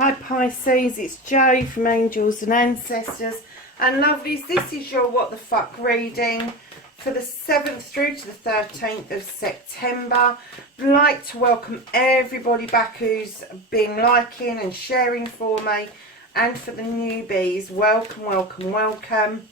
Hi Pisces, it's Jo from Angels and Ancestors. And lovelies, this is your What the Fuck reading for the 7th through to the 13th of September. I'd like to welcome everybody back who's been liking and sharing for me. And for the newbies, welcome, welcome, welcome.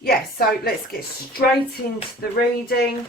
Yeah, so let's get straight into the reading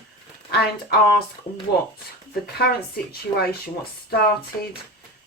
and ask what the current situation, what started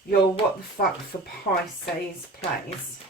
your What the Fuck for Pisces, please.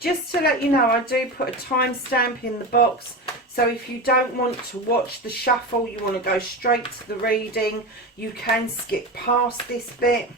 Just to let you know, I do put a timestamp in the box, so if you don't want to watch the shuffle, you want to go straight to the reading, you can skip past this bit.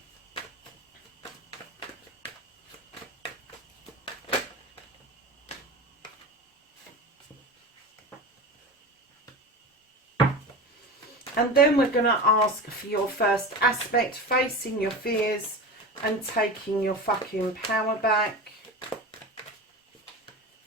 And then we're going to ask for your first aspect, facing your fears and taking your fucking power back.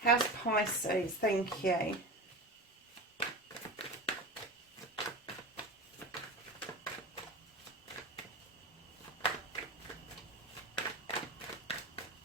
How's Pisces? Thank you.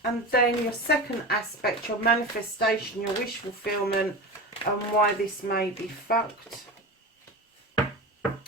And then your second aspect, your manifestation, your wish fulfillment, and why this may be fucked.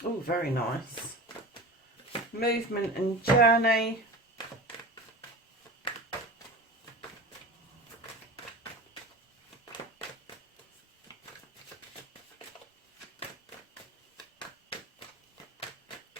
Oh, very nice. Movement and journey.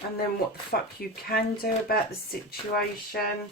And then what the fuck you can do about the situation.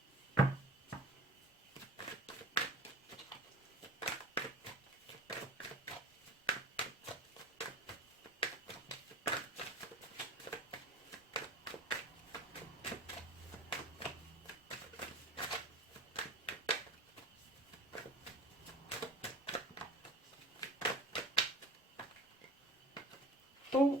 Oh,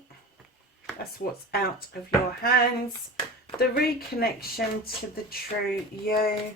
that's what's out of your hands. The reconnection to the true you.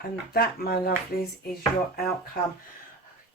And that, my lovelies, is your outcome.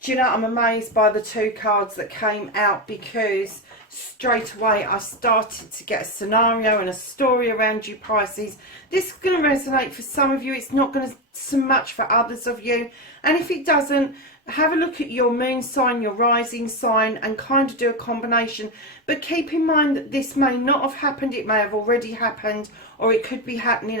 Do you know, I'm amazed by the two cards that came out, because straight away I started to get a scenario and a story around you, Pisces. This is going to resonate for some of you. It's not going to so much for others of you. And if it doesn't, have a look at your moon sign, your rising sign, and kind of do a combination. But keep in mind that this may not have happened. It may have already happened, or it could be happening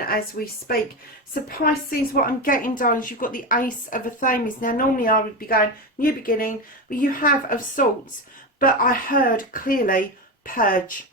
as we speak. So Pisces, what I'm getting, darlings, you've got the Ace of Athames. Now, normally I would be going new beginning, but you have of sorts. But I heard clearly purge.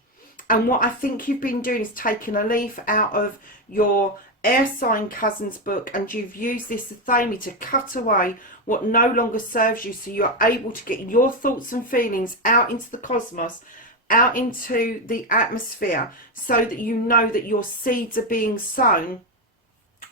And what I think you've been doing is taking a leaf out of your air sign cousin's book, and you've used this Athame to cut away what no longer serves you, so you're able to get your thoughts and feelings out into the cosmos, out into the atmosphere, so that you know that your seeds are being sown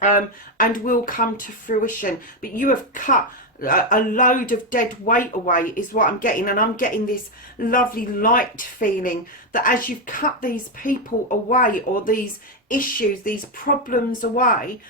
and will come to fruition. But you have cut a load of dead weight away, is what I'm getting. And I'm getting this lovely light feeling that as you've cut these people away, or these issues, these problems away,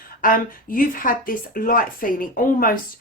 you've had this light feeling, almost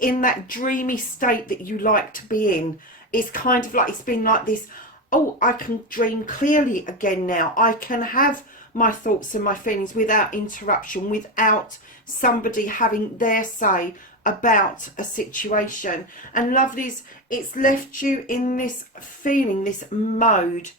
in that dreamy state that you like to be in. It's kind of like, it's been like this, oh, I can dream clearly again now. I can have my thoughts and my feelings without interruption, without somebody having their say about a situation. And lovelies, it's left you in this feeling, this mode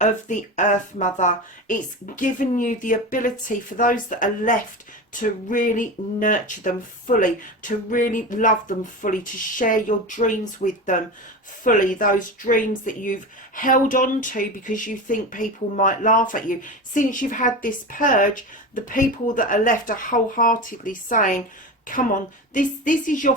of the Earth Mother. It's given you the ability, for those that are left, to really nurture them fully, to really love them fully, to share your dreams with them fully, those dreams that you've held on to because you think people might laugh at you. Since you've had this purge, the people that are left are wholeheartedly saying, Come on, this is your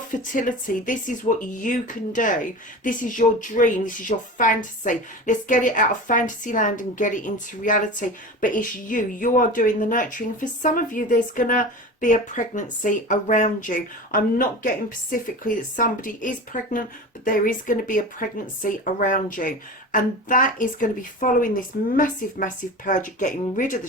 fertility. This is what you can do. This is your dream. This is your fantasy. Let's get it out of fantasy land and get it into reality. But it's you. You are doing the nurturing. For some of you, there's going to be a pregnancy around you. I'm not getting specifically that somebody is pregnant, but there is going to be a pregnancy around you. And that is going to be following this massive, massive purge of getting rid of the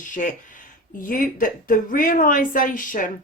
shit. The realisation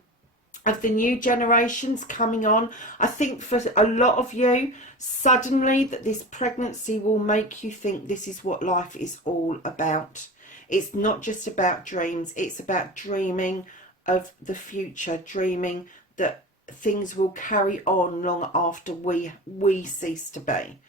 of the new generations coming on. I think for a lot of you, suddenly that this pregnancy will make you think this is what life is all about. It's not just about dreams. It's about dreaming of the future, dreaming that things will carry on long after we cease to be.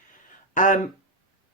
I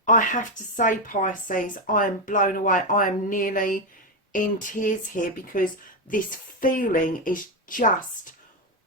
have to say, Pisces, I am blown away. I am nearly in tears here because this feeling is just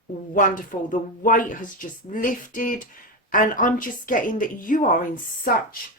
wonderful. The weight has just lifted, and I'm just getting that you are in such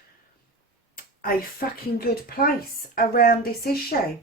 a fucking good place around this issue.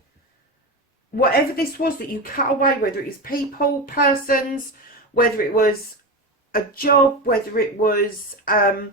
Whatever this was that you cut away, whether it was people, persons, whether it was a job, whether it was a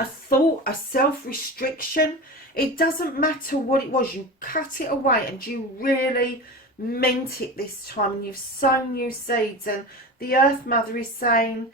thought, a self-restriction, it doesn't matter what it was. You cut it away and you really meant it this time, and you've sown new seeds, and the Earth Mother is saying,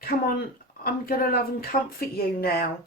come on, I'm going to love and comfort you now,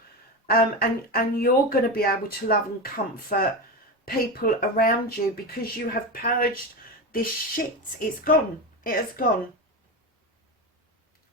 and you're going to be able to love and comfort people around you because you have purged this shit. It's gone. It has gone.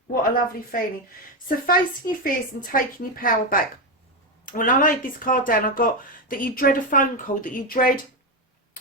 What a lovely feeling. So facing your fears and taking your power back. When I laid this card down, I got that you dread a phone call, that you dread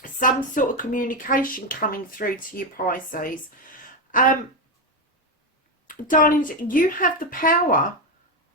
some sort of communication coming through to you, Pisces. Darlings, you have the power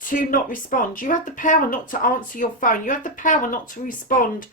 to not respond. You have the power not to answer your phone. You have the power not to respond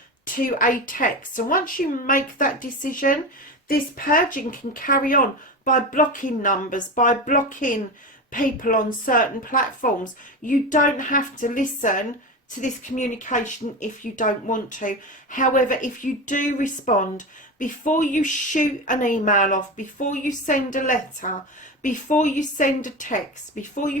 to a text. And once you make that decision, this purging can carry on by blocking numbers, by blocking people on certain platforms. You don't have to listen to this communication if you don't want to. However, if you do respond, before you shoot an email off, before you send a letter, before you send a text, before you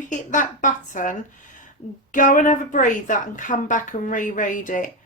hit that button, go and have a breather and come back and reread it.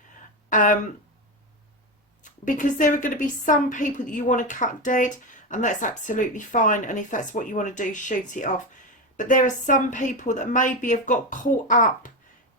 Because there are going to be some people that you want to cut dead, and that's absolutely fine. And if that's what you want to do, shoot it off. But there are some people that maybe have got caught up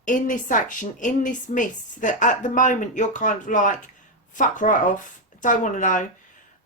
in this action, in this mist, that at the moment you're kind of like, fuck right off, don't want to know.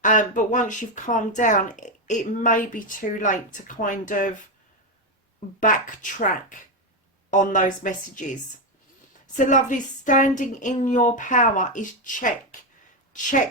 But once you've calmed down, it may be too late to kind of backtrack on those messages. So lovely, standing in your power is check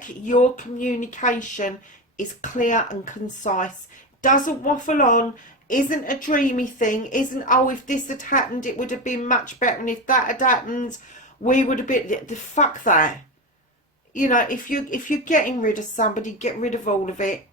your communication is clear and concise, doesn't waffle on, isn't a dreamy thing, isn't, oh, if this had happened it would have been much better, and if that had happened we would have been, fuck that. You know, if you're getting rid of somebody, get rid of all of it.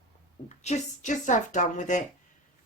Just have done with it.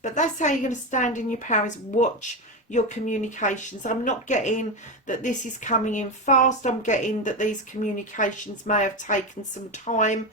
But that's how you're going to stand in your power, is watch your communications. I'm not getting that this is coming in fast. I'm getting that these communications may have taken some time.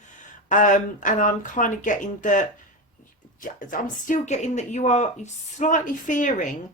And I'm kind of getting that, I'm still getting that you are slightly fearing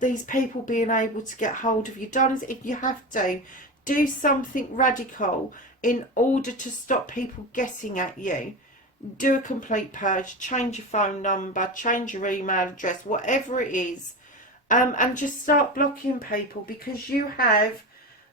these people being able to get hold of you. Darlings, if you have to, do something radical in order to stop people getting at you. Do a complete purge, change your phone number, change your email address, whatever it is, and just start blocking people, because you have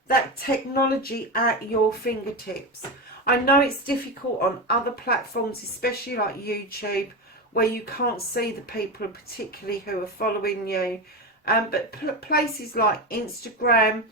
that technology at your fingertips. I know it's difficult on other platforms, especially like YouTube, where you can't see the people particularly who are following you, but places like Instagram,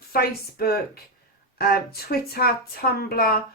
Facebook, Twitter, Tumblr,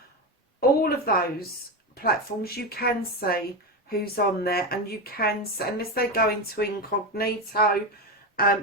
all of those platforms, you can see who's on there, and you can see, unless they go into incognito,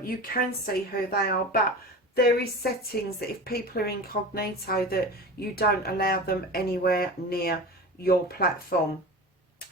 you can see who they are. But there is settings that if people are incognito, that you don't allow them anywhere near your platform.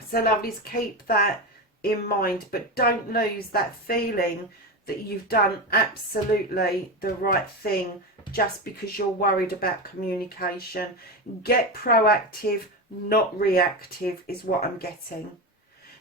So lovelies, keep that in mind, but don't lose that feeling that you've done absolutely the right thing just because you're worried about communication. Get proactive, not reactive, is what I'm getting.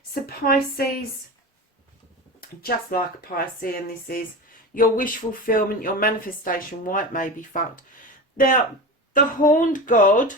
So Pisces, just like a Piscean, this is your wish fulfillment, your manifestation. White may be fucked. Now, the horned god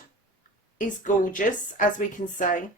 is gorgeous, as we can say,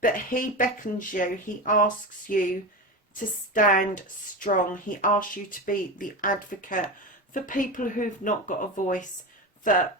but he beckons you, he asks you to stand strong. He asks you to be the advocate for people who've not got a voice, for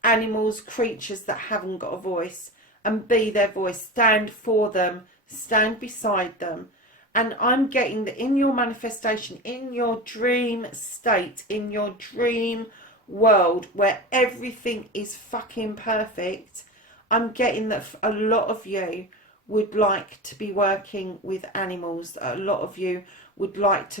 animals, creatures that haven't got a voice, and be their voice. Stand for them, stand beside them. And I'm getting that in your manifestation, in your dream state, in your dream world where everything is fucking perfect, I'm getting that a lot of you would like to be working with animals. A lot of you would like to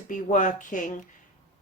be working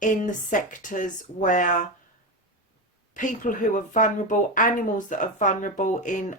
in the sectors where people who are vulnerable, animals that are vulnerable in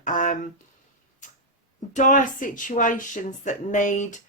dire situations that need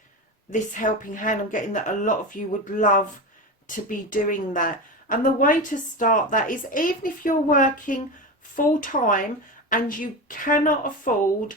this helping hand. I'm getting that a lot of you would love to be doing that. And the way to start that is, even if you're working full time and you cannot afford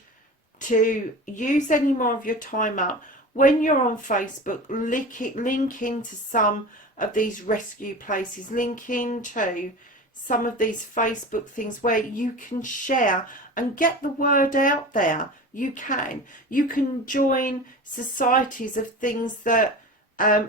to use any more of your time up, when you're on Facebook, link into some of these rescue places, link into some of these Facebook things where you can share and get the word out there. You can join societies of things that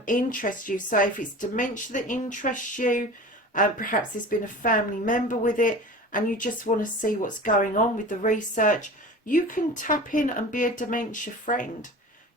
interest you. So if it's dementia that interests you, perhaps there's been a family member with it and you just want to see what's going on with the research, you can tap in and be a dementia friend.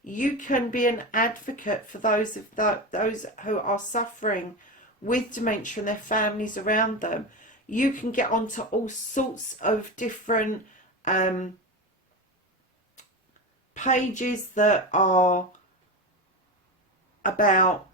You can be an advocate for those who are suffering with dementia and their families around them. You can get onto all sorts of different pages that are about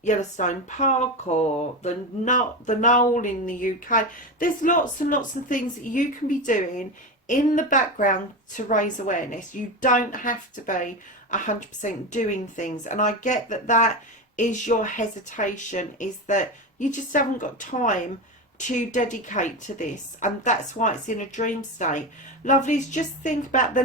Yellowstone Park or the Knoll in the UK. There's lots and lots of things that you can be doing in the background to raise awareness. You don't have to be 100% doing things, and I get that that is your hesitation, is that you just haven't got time to dedicate to this, and that's why it's in a dream state. Lovelies, just think about the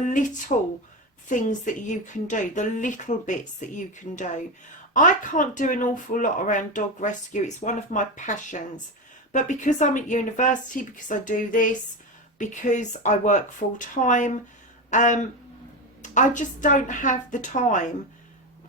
little things that you can do, the little bits that you can do. I can't do an awful lot around dog rescue. It's one of my passions, but because I'm at university, because I do this, because I work full time, I just don't have the time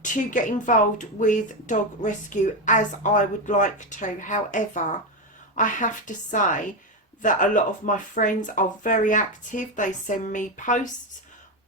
to get involved with dog rescue as I would like to. However, I have to say that a lot of my friends are very active. They send me posts.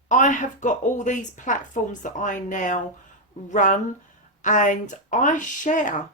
I have got all these platforms that I now run, and I share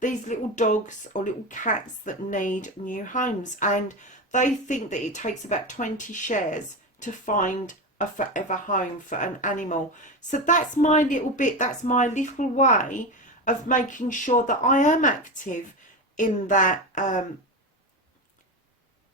these little dogs or little cats that need new homes, and they think that it takes about 20 shares to find a forever home for an animal. So that's my little bit, that's my little way of making sure that I am active in that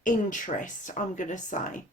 interest, I'm going to say.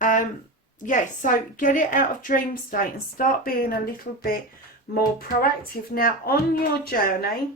Yeah, so get it out of dream state and start being a little bit more proactive. Now, on your journey,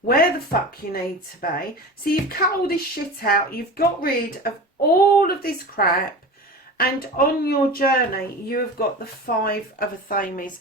where the fuck you need to be. So you've cut all this shit out, you've got rid of all of this crap, and on your journey you have got the Five of Athames.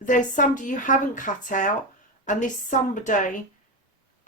There's somebody you haven't cut out, and this somebody,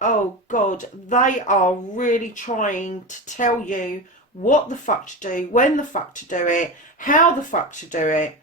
oh God, they are really trying to tell you what the fuck to do, when the fuck to do it, how the fuck to do it.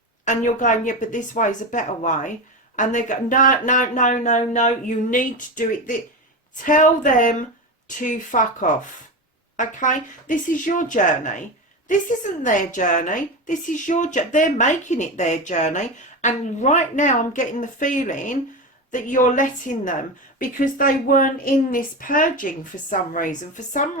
And you're going, yeah, but this way is a better way. And they go, no, you need to do it. Tell them to fuck off. Okay? This is your journey. This isn't their journey. This is your journey. They're making it their journey. And right now I'm getting the feeling that you're letting them, because they weren't in this purging for some reason. For some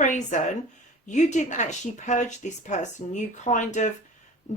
reason, you didn't actually purge this person. You kind of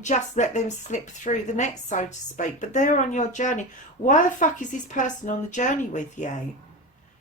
just let them slip through the net, so to speak. But they're on your journey. Why the fuck is this person on the journey with you?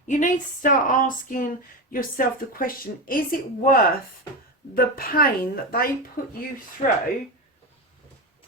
You need to start asking yourself the question, is it worth the pain that they put you through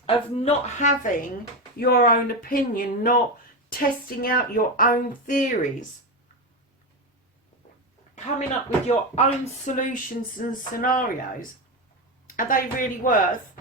of not having your own opinion, not testing out your own theories? coming up with your own solutions and scenarios, are they really worth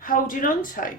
holding on to?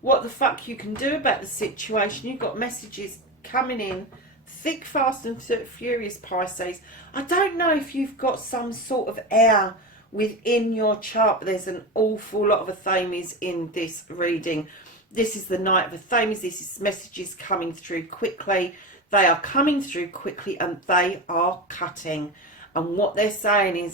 What the fuck you can do about the situation? You've got messages coming in thick, fast and furious, Pisces. I don't know if you've got some sort of air within your chart, but there's an awful lot of Athames in this reading. This is the Knight of Athames. This is messages coming through quickly. They are coming through quickly and they are cutting. And what they're saying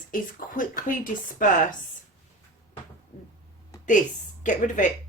is quickly disperse this. Get rid of it.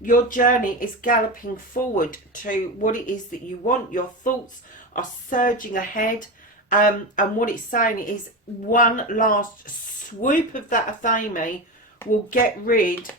Your journey is galloping forward to what it is that you want. Your thoughts are surging ahead. And what it's saying is one last swoop of that Athame will get rid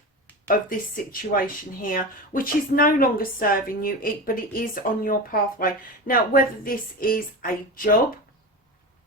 of this situation here, which is no longer serving you, but it is on your pathway. Now, whether this is a job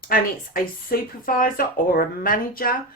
and it's a supervisor or a manager,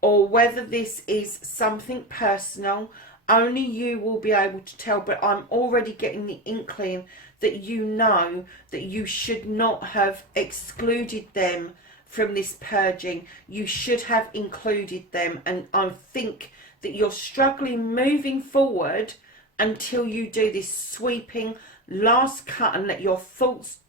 or whether this is something personal, only you will be able to tell. But I'm already getting the inkling that you know that you should not have excluded them from this purging. You should have included them. And I think that you're struggling moving forward until you do this sweeping last cut and let your thoughts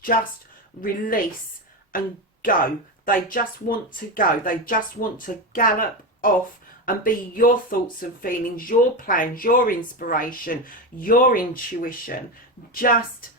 just release and go. They just want to go. They just want to gallop off and be your thoughts and feelings, your plans, your inspiration, your intuition. Just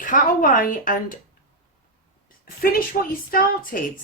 cut away and finish what you started.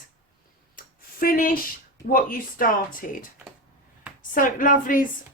Finish what you started. So, lovelies,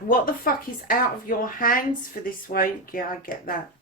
what the fuck is out of your hands for this week? Yeah, I get that.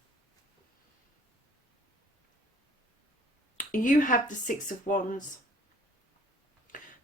You have the Six of Wands.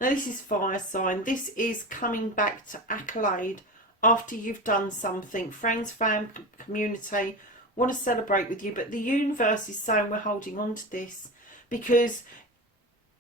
Now, this is fire sign. This is coming back to accolade after you've done something. Friends, family, community want to celebrate with you. But the universe is saying we're holding on to this because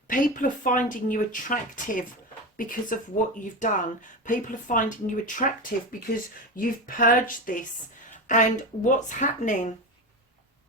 people are finding you attractive because of what you've done. People are finding you attractive because you've purged this. And what's happening?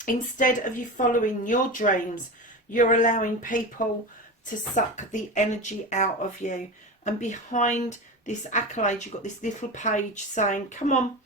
Instead of you following your dreams, you're allowing people to suck the energy out of you. And behind this accolade, you've got this little page saying, come on,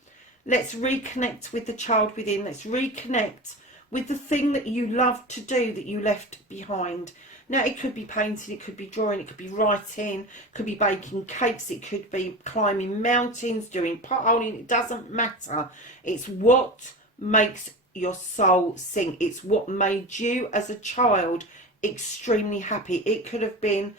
let's reconnect with the child within. Let's reconnect with the thing that you love to do that you left behind. Now, it could be painting, it could be drawing, it could be writing, it could be baking cakes, it could be climbing mountains, doing potholing. It doesn't matter. It's what makes your soul sing. It's what made you as a child extremely happy. It could have been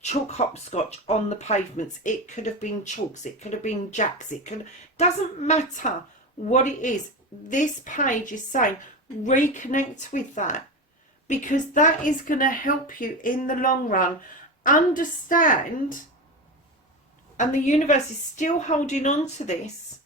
chalk hopscotch on the pavements. It could have been chalks. It could have been jacks. It could. Doesn't matter what it is. This page is saying reconnect with that, because that is going to help you in the long run understand. And the universe is still holding on to this.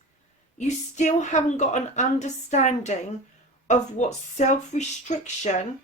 You still haven't got an understanding of what self-restriction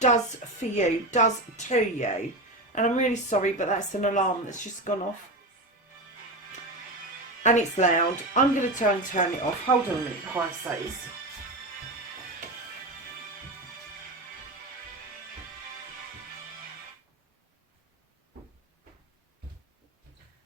does for you, does to you. And I'm really sorry, but that's an alarm that's just gone off. And it's loud. I'm going to turn it off. Hold on a minute, Pisces.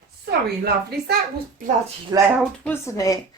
Sorry, lovelies. That was bloody loud, wasn't it?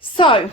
So,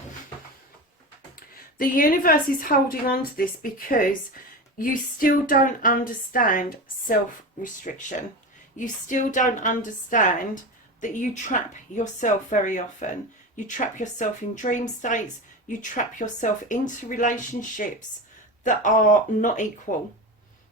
the universe is holding on to this because you still don't understand self-restriction. You still don't understand that you trap yourself very often. You trap yourself in dream states. You trap yourself into relationships that are not equal.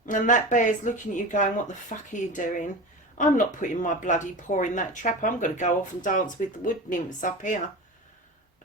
And that bear's looking at you going, what the fuck are you doing? I'm not putting my bloody paw in that trap. I'm going to go off and dance with the wood nymphs up here.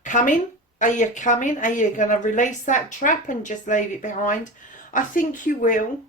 Coming? Are you coming? Are you going to release that trap and just leave it behind? I think you will.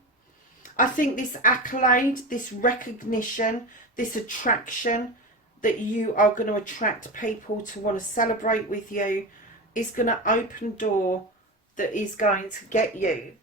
I think this accolade, this recognition, this attraction that you are going to attract people to want to celebrate with you is going to open a door that is going to get you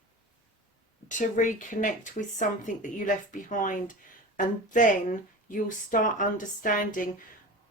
to reconnect with something that you left behind. And then you'll start understanding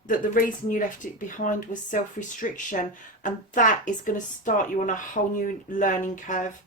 that the reason you left it behind was self-restriction. And that is going to start you on a whole new learning curve.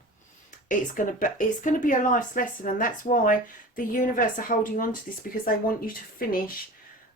it's going to be a life's lesson, and that's why the universe are holding on to this, because they want you to finish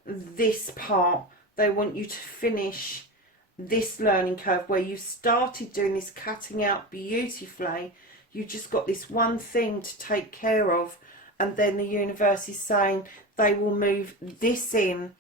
this part. They want you to finish this learning curve where you started doing this cutting out beautifully. You just got this one thing to take care of, and then the universe is saying they will move this in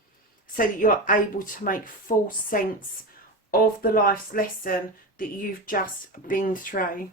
so that you're able to make full sense of the life's lesson that you've just been through.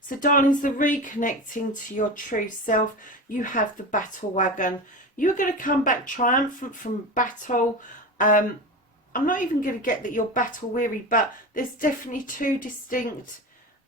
So darlings, the reconnecting to your true self, you have the battle wagon. You're going to come back triumphant from battle. I'm not even going to get that you're battle weary, but there's definitely two distinct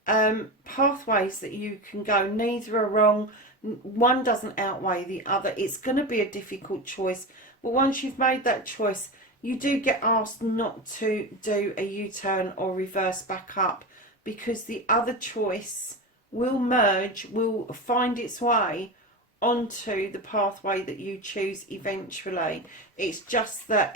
pathways that you can go. Neither are wrong. One doesn't outweigh the other. It's going to be a difficult choice, but once you've made that choice, you do get asked not to do a U-turn or reverse back up, because the other choice will merge, will find its way onto the pathway that you choose eventually. It's just that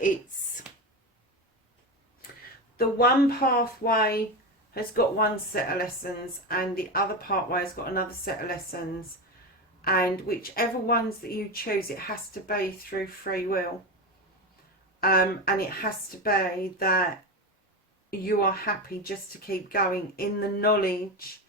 it's the one pathway has got one set of lessons and the other pathway has got another set of lessons, and whichever ones that you choose, it has to be through free will, and it has to be that you are happy just to keep going in the knowledge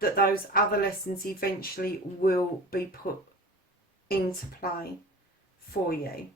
that those other lessons eventually will be put into play for you.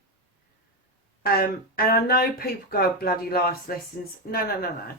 And I know people go, bloody life's lessons. No, no, no, no.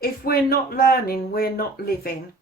If we're not learning, we're not living.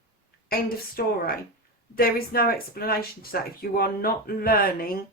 End of story. There is no explanation to that. If you are not learning,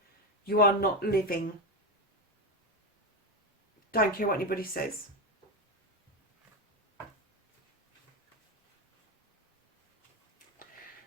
you are not living. Don't care what anybody says.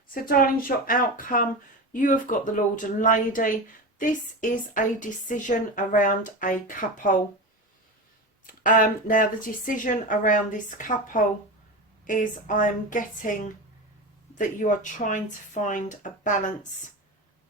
So darlings, your outcome, you have got the Lord and Lady. This is a decision around a couple. Now the decision around this couple is, I'm getting that you are trying to find a balance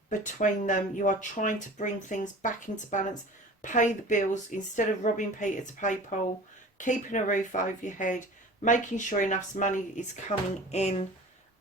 between them. You are trying to bring things back into balance, pay the bills instead of robbing Peter to pay Paul, keeping a roof over your head, making sure enough money is coming in,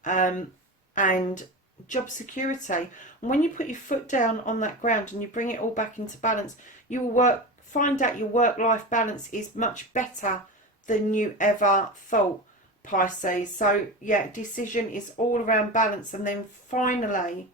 and job security. And when you put your foot down on that ground and you bring it all back into balance, you will find out your work-life balance is much better than you ever thought, Pisces. So yeah, decision is all around balance. And then finally,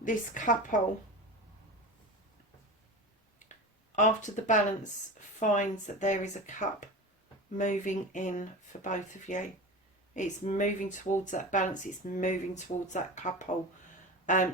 this couple, after the balance, finds that there is a cup moving in for both of you. It's moving towards that balance. It's moving towards that couple.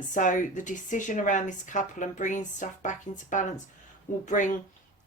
So the decision around this couple and bringing stuff back into balance will bring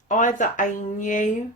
either a new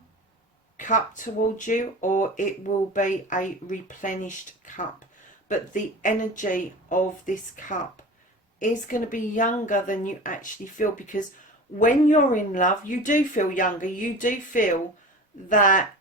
cup towards you, or it will be a replenished cup. But the energy of this cup is going to be younger than you actually feel, because when you're in love, you do feel younger. You do feel that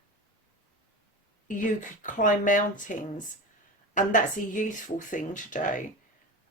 you could climb mountains, and that's a youthful thing to do.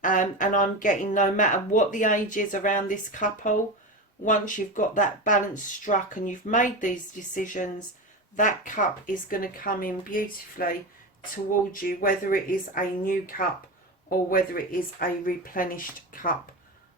And I'm getting, no matter what the age is around this couple, once you've got that balance struck and you've made these decisions, that cup is going to come in beautifully towards you, whether it is a new cup or whether it is a replenished cup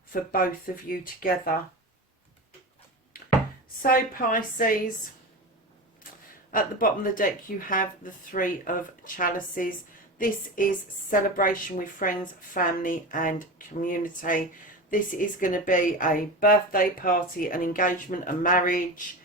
for both of you together. So Pisces, at the bottom of the deck you have the Three of Chalices. This is celebration with friends, family and community. This is going to be a birthday party, an engagement, a marriage,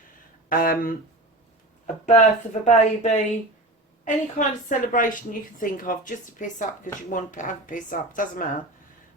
a birth of a baby, any kind of celebration you can think of, just to piss up because you want to have a piss up, doesn't matter.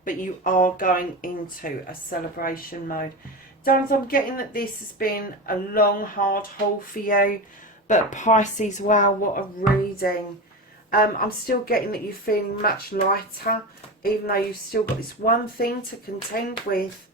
But you are going into a celebration mode. Darlings, I'm getting that this has been a long, hard haul for you. But Pisces, wow, what a reading. I'm still getting that you're feeling much lighter, even though you've still got this one thing to contend with.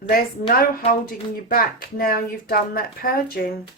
There's no holding you back now you've done that purging.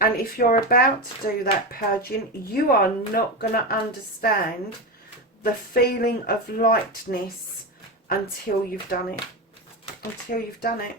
And if you're about to do that purging, you are not going to understand the feeling of lightness until you've done it. Until you've done it.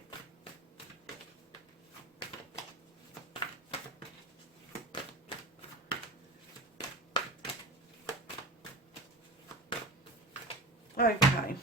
Okay.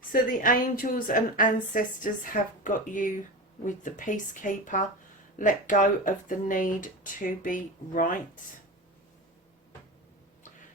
So the angels and ancestors have got you with the Peacekeeper. Let go of the need to be right.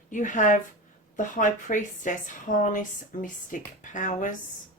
You have the High Priestess, harness mystic powers.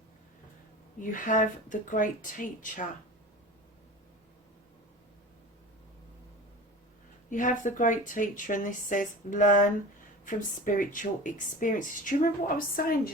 You have the Great Teacher. You have the Great Teacher, and this says learn from spiritual experiences. Do you remember what I was saying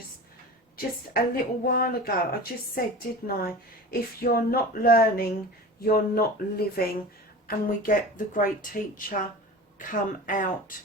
just a little while ago? I just said, didn't I? If you're not learning, you're not living. And we get the Great Teacher come out.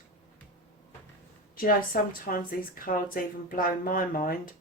Do you know, sometimes these cards even blow my mind.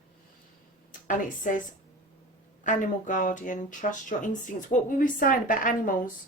And it says, animal guardian, trust your instincts. What were we saying about animals?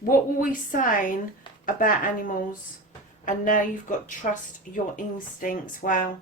What were we saying about animals? And now you've got trust your instincts. Wow.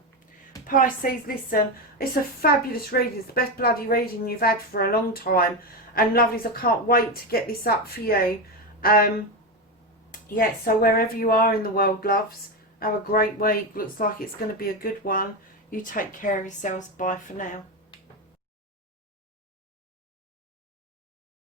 Pisces, listen, it's a fabulous reading. It's the best bloody reading you've had for a long time. And lovelies, I can't wait to get this up for you. Yeah, so wherever you are in the world, loves, have a great week. Looks like it's going to be a good one. You take care of yourselves. Bye for now.